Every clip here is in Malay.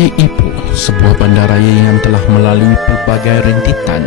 Bandaraya Ipoh, sebuah bandaraya yang telah melalui pelbagai rintitan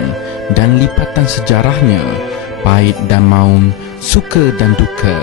dan lipatan sejarahnya, pahit dan maung, suka dan duka.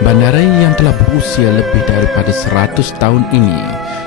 Bandaraya yang telah berusia lebih daripada 100 tahun ini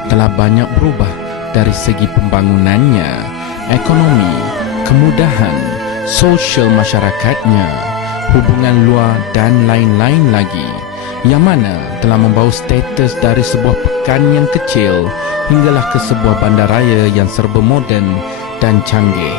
telah banyak berubah dari segi pembangunannya, ekonomi, kemudahan, sosial masyarakatnya, hubungan luar dan lain-lain lagi, yang mana telah membawa status dari sebuah pekan yang kecil hinggalah ke sebuah bandaraya yang serba moden dan canggih,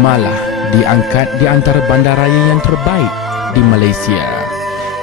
malah diangkat di antara bandaraya yang terbaik di Malaysia.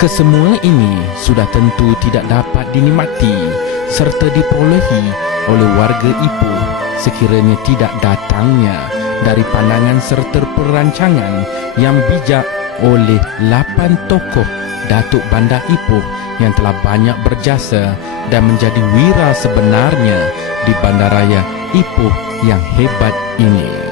Kesemua ini sudah tentu tidak dapat dinikmati serta diperolehi oleh warga Ipoh sekiranya tidak datangnya dari pandangan serta perancangan yang bijak oleh 8 tokoh Datuk Bandar Ipoh yang telah banyak berjasa dan menjadi wira sebenarnya di bandaraya Ipoh yang hebat ini.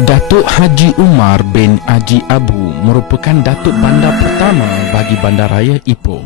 Datuk Haji Umar bin Haji Abu merupakan Datuk Bandar pertama bagi bandaraya Ipoh.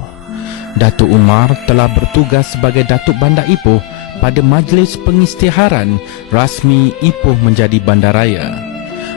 Datuk Umar telah bertugas sebagai Datuk Bandar Ipoh pada Majlis Pengisytiharan rasmi Ipoh menjadi bandaraya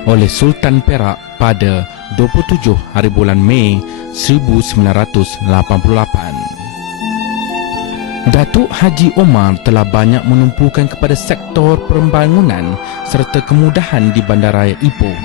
oleh Sultan Perak pada 27 hari bulan Mei 1988. Datuk Haji Omar telah banyak menumpukan kepada sektor pembangunan serta kemudahan di bandaraya Ipoh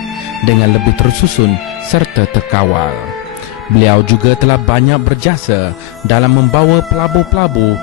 dengan lebih tersusun serta terkawal. Beliau juga telah banyak berjasa dalam membawa pelabur-pelabur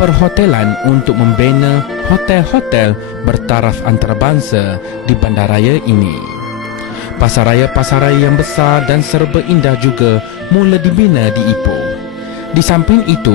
perhotelan untuk membina hotel-hotel bertaraf antarabangsa di bandaraya ini. Pasaraya-pasaraya yang besar dan serba indah juga mula dibina di Ipoh. Di samping itu,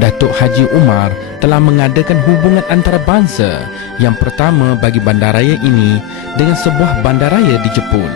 Datuk Haji Umar telah mengadakan hubungan antarabangsa yang pertama bagi bandaraya ini dengan sebuah bandaraya di Jepun,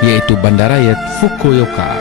iaitu bandaraya Fukuoka.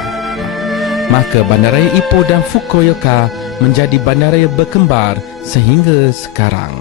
Maka bandaraya Ipoh dan Fukuoka menjadi bandaraya berkembar sehingga sekarang.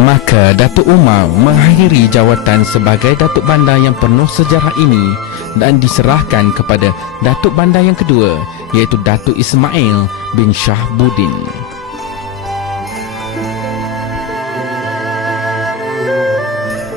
Maka Datuk Umar mengakhiri jawatan sebagai Datuk Bandar yang penuh sejarah ini dan diserahkan kepada Datuk Bandar yang kedua, iaitu Datuk Ismail bin Shahbuddin.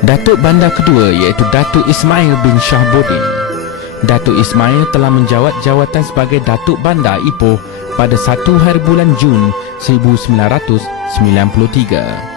Datuk Bandar kedua iaitu Datuk Ismail bin Shahbuddin. Datuk Ismail telah menjawat jawatan sebagai Datuk Bandar Ipoh pada 1 hari bulan Jun 1993.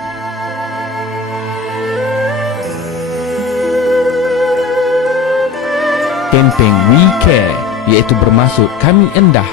Kemping We Care iaitu bermaksud kami endah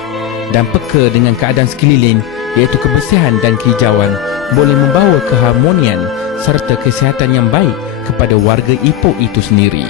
dan peka dengan keadaan sekeliling, iaitu kebersihan dan kehijauan, boleh membawa keharmonian serta kesihatan yang baik kepada warga Ipoh itu sendiri.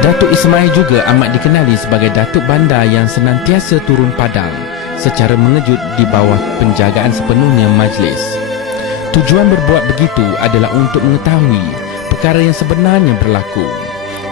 Datuk Ismail juga amat dikenali sebagai Datuk Bandar yang senantiasa turun padang secara mengejut di bawah penjagaan sepenuhnya majlis. Tujuan berbuat begitu adalah untuk mengetahui perkara yang sebenarnya berlaku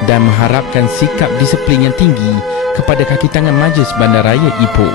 dan mengharapkan sikap disiplin yang tinggi kepada kaki tangan Majlis Bandaraya Ipoh.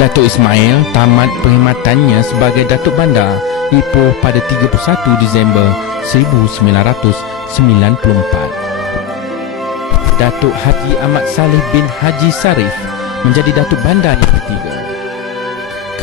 Datuk Ismail tamat perkhidmatannya sebagai Datuk Bandar Ipoh pada 31 Disember 1994. Datuk Haji Ahmad Saleh bin Haji Sarif menjadi Datuk Bandar yang ketiga.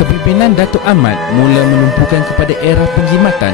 Kepimpinan Datuk Ahmad mula menumpukan kepada era penjimatan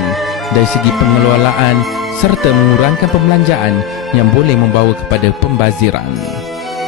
dari segi pengelolaan serta mengurangkan pembelanjaan yang boleh membawa kepada pembaziran.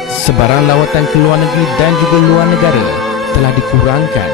Sebarang lawatan ke luar negeri dan juga luar negara telah dikurangkan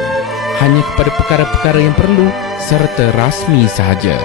hanya kepada perkara-perkara yang perlu serta rasmi sahaja.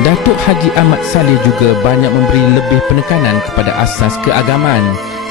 Datuk Haji Ahmad Saleh juga banyak memberi lebih penekanan kepada asas keagamaan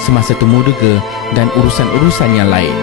semasa temuduga dan urusan-urusan yang lain.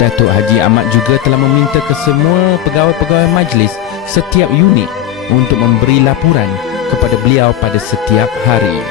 Datuk Haji Ahmad juga telah meminta ke semua pegawai-pegawai majlis setiap unit untuk memberi laporan kepada beliau pada setiap hari.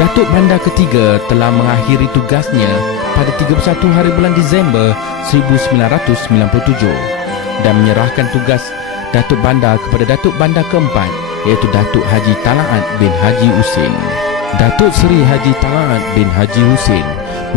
Datuk Bandar ketiga telah mengakhiri tugasnya pada 31 hari bulan Disember 1997 dan menyerahkan tugas Datuk Bandar kepada Datuk Bandar keempat, iaitu Datuk Haji Talaat bin Haji Husin. Datuk Seri Haji Talaat bin Haji Husin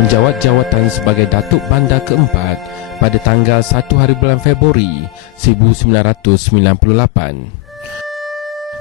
menjawat jawatan sebagai Datuk Bandar keempat pada tanggal 1 hari bulan Februari 1998.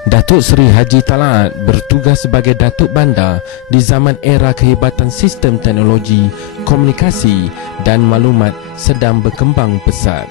Datuk Seri Haji Talaat bertugas sebagai Datuk Bandar di zaman era kehebatan sistem teknologi, komunikasi dan maklumat sedang berkembang pesat.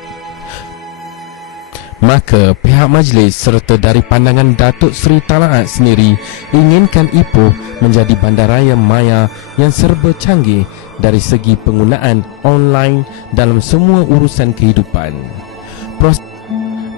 Maka pihak majlis serta dari pandangan Datuk Seri Talaat sendiri inginkan Ipoh menjadi bandaraya maya yang serba canggih dari segi penggunaan online dalam semua urusan kehidupan.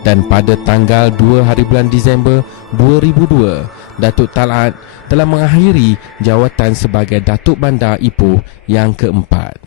Dan pada tanggal 2 hari bulan Disember 2002, Datuk Talaat telah mengakhiri jawatan sebagai Datuk Bandar Ipoh yang keempat.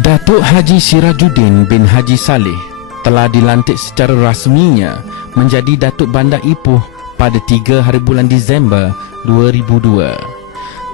Datuk Haji Sirajuddin bin Haji Saleh telah dilantik secara rasminya menjadi Datuk Bandar Ipoh pada 3 hari bulan Disember 2002.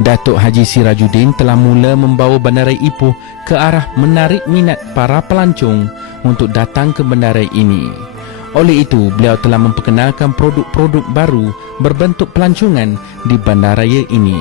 Datuk Haji Sirajuddin telah mula membawa bandaraya Ipoh ke arah menarik minat para pelancong untuk datang ke bandaraya ini. Oleh itu, beliau telah memperkenalkan produk-produk baru berbentuk pelancongan di bandaraya ini,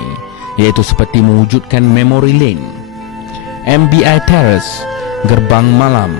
iaitu seperti mewujudkan Memory Lane, MBI Terrace, Gerbang Malam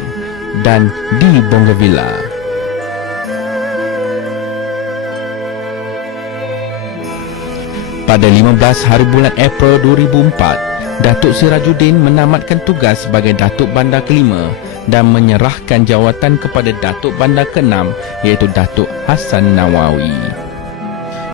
dan di Bongavilla. Pada 15 hari bulan April 2004, Datuk Sirajuddin menamatkan tugas sebagai Datuk Bandar kelima dan menyerahkan jawatan kepada Datuk Bandar ke-6 iaitu Datuk Hassan Nawawi.